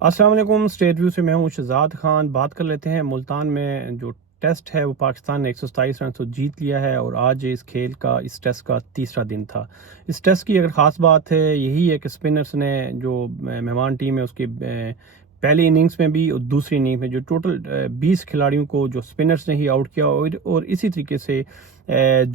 अस्सलाम वालेकुम। State view से मैं हूं शहजाद खान। बात कर लेते हैं मुल्तान में जो टेस्ट है वो पाकिस्तान ने 127 रन से जीत लिया है और आज इस खेल का इस टेस्ट का तीसरा दिन था। इस टेस्ट की अगर ख़ास बात है यही है कि स्पिनर्स ने जो मेहमान टीम है उसकी पहली इनिंग्स में भी और दूसरी इनिंग्स में जो टोटल 20 खिलाड़ियों को जो स्पिनर्स ने ही आउट किया और इसी तरीके से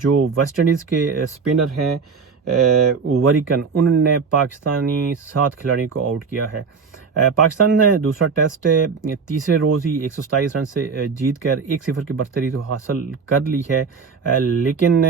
जो वेस्ट इंडीज़ के स्पिनर हैं वरिकन उन्होंने पाकिस्तानी 7 खिलाड़ियों को आउट किया है। पाकिस्तान ने दूसरा टेस्ट तीसरे रोज़ ही 127 रन से जीत कर 1-0 की बढ़तरी तो हासिल कर ली है, लेकिन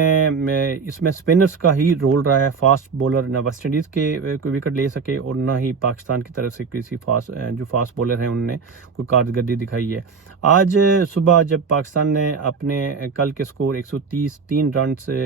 इसमें स्पिनर्स का ही रोल रहा है। फास्ट बॉलर ना वेस्ट इंडीज़ के कोई विकेट ले सके और ना ही पाकिस्तान की तरफ से किसी जो फास्ट बॉलर हैं उनने कोई कारकर्दगी दिखाई है। आज सुबह जब पाकिस्तान ने अपने कल के स्कोर 130 रन से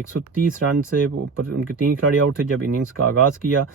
130 रन से ऊपर उनके 3 खिलाड़ी आउट थे जब इनिंग्स का आगाज़ किया,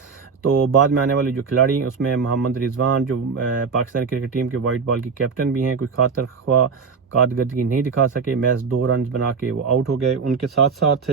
तो बाद में आने वाले जो खिलाड़ी हैं उसमें मोहम्मद रिजवान जो पाकिस्तान क्रिकेट टीम के वाइट बॉल की कैप्टन भी हैं, कोई खातर ख्वाह कारकर्दगी नहीं दिखा सके। मैच 2 रन बना के वो आउट हो गए। उनके साथ साथ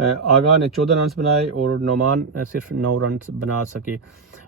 आगा ने 14 रन बनाए और नोमान सिर्फ 9 रन बना सके।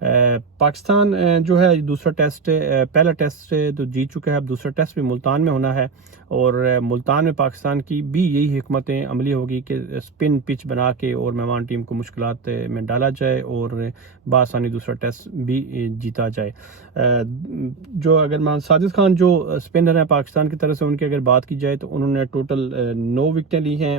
पाकिस्तान जो है दूसरा टेस्ट पहला टेस्ट तो जीत चुका है, अब दूसरा टेस्ट भी मुल्तान में होना है और मुल्तान में पाकिस्तान की भी यही हिकमत अमली होगी कि स्पिन पिच बना के और मेहमान टीम को मुश्किलात में डाला जाए और बआसानी दूसरा टेस्ट भी जीता जाए। जो अगर मान साजिद खान जो स्पिनर हैं पाकिस्तान की तरफ से उनकी अगर बात की जाए तो उन्होंने टोटल 9 विकेटें ली हैं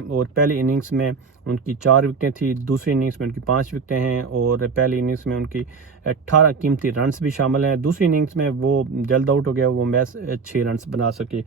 और पहली इनिंग्स में उनकी 4 विकेटें थी, दूसरी इनिंग्स में उनकी 5 विकेटें हैं और पहली इनिंग्स में उनकी 18 कीमती रन्स भी शामिल हैं। दूसरी इनिंग्स में वो जल्द आउट हो गया, वो मैच 6 रन्स बना सके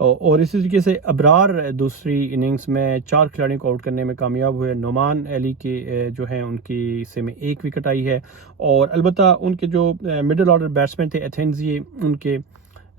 और इसी तरीके से अबरार दूसरी इनिंग्स में 4 खिलाड़ियों को आउट करने में कामयाब हुए। नोमान अली के जो हैं उनकी हिस्से में 1 विकेट आई है और अलबत्ता उनके जो मिडिल ऑर्डर बैट्समैन थे एथेंजी उनके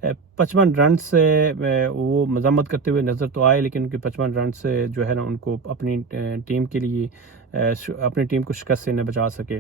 55 रन से वो मजम्मत करते हुए नज़र तो आए, लेकिन उनके 55 रन से जो है ना उनको अपनी टीम के लिए अपनी टीम को शिकस्त से न बचा सके।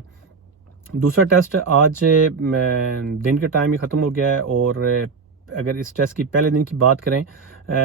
दूसरा टेस्ट आज दिन के टाइम ही ख़त्म हो गया है और अगर इस टेस्ट की पहले दिन की बात करें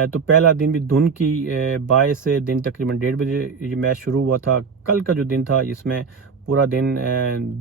तो पहला दिन भी धुन की बायस से दिन तकरीबन 1:30 बजे ये मैच शुरू हुआ था। कल का जो दिन था इसमें पूरा दिन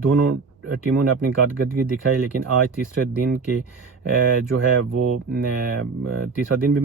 दोनों टीमों ने अपनी कारकर्दगी दिखाई, लेकिन आज तीसरे दिन के जो है वो तीसरा दिन भी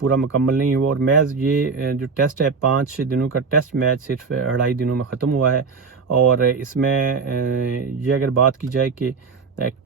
पूरा मुकम्मल नहीं हुआ और मैच ये जो टेस्ट है 5 दिनों का टेस्ट मैच सिर्फ 2.5 दिनों में ख़त्म हुआ है और इसमें ये अगर बात की जाए कि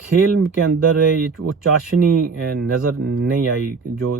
खेल के अंदर ये वो चाशनी नज़र नहीं आई जो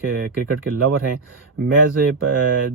क्रिकेट के लवर हैं। मैच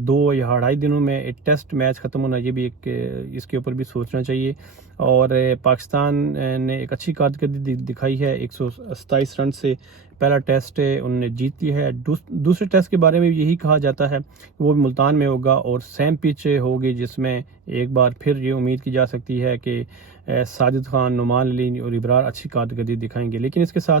2 या 2.5 दिनों में एक टेस्ट मैच ख़त्म होना ये भी एक इसके ऊपर भी सोचना चाहिए और पाकिस्तान ने एक अच्छी कारकर्दगी दिखाई है। 127 रन से पहला टेस्ट उन्होंने जीत लिया है। दूसरे टेस्ट के बारे में भी यही कहा जाता है कि वो भी मुल्तान में होगा और सेम पिच होगी जिसमें एक बार फिर ये उम्मीद की जा सकती है कि साजिद खान, नोमान अली और इब्रार अच्छी कारकर्दगी दिखाएंगे। लेकिन इसके साथ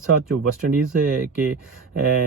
साथ जो वेस्ट इंडीज़ के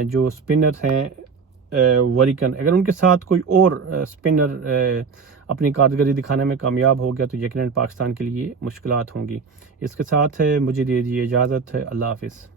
जो स्पिनर हैं वरिकन, अगर उनके साथ कोई और स्पिनर अपनी कारकर्दगी दिखाने में कामयाब हो गया तो यकीनन पाकिस्तान के लिए मुश्किलात होंगी। इसके साथ मुझे दे दीजिए इजाज़त। अल्लाह हाफिज़।